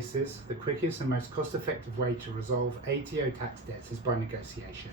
cases, the quickest and most cost-effective way to resolve ATO tax debts is by negotiation.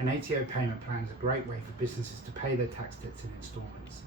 An ATO payment plan is a great way for businesses to pay their tax debts in instalments.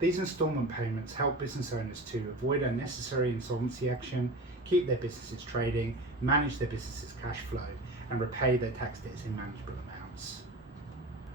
These instalment payments help business owners to avoid unnecessary insolvency action, keep their businesses trading, manage their business's cash flow, and repay their tax debts in manageable amounts.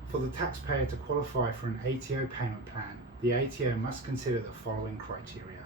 For the taxpayer to qualify for an ATO payment plan, the ATO must consider the following criteria.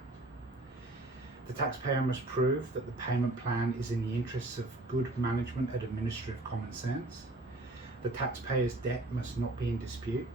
The taxpayer must prove that the payment plan is in the interests of good management and administrative common sense. The taxpayer's debt must not be in dispute.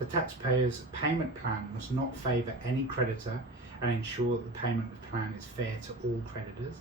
The taxpayer's payment plan must not favour any creditor and ensure that the payment plan is fair to all creditors.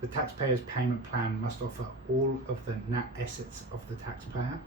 The taxpayer's payment plan must offer all of the net assets of the taxpayer.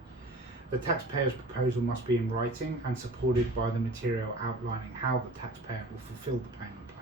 The taxpayer's proposal must be in writing and supported by the material outlining how the taxpayer will fulfil the payment plan.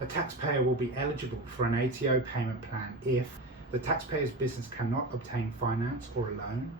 A taxpayer will be eligible for an ATO payment plan if the taxpayer's business cannot obtain finance or a loan,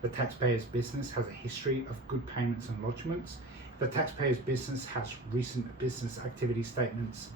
the taxpayer's business has a history of good payments and lodgements, the taxpayer's business has recent business activity statements,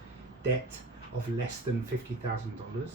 debt of less than $50,000,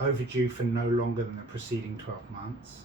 overdue for no longer than the preceding 12 months,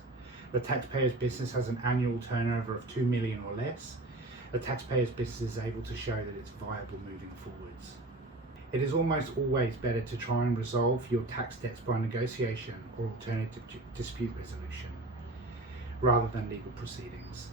the taxpayer's business has an annual turnover of $2 million or less, the taxpayer's business is able to show that it's viable moving forwards. It is almost always better to try and resolve your tax debts by negotiation or alternative dispute resolution, rather than legal proceedings.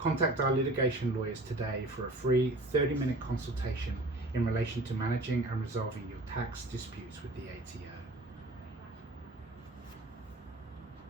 Contact our litigation lawyers today for a free 30-minute consultation in relation to managing and resolving your tax disputes with the ATO.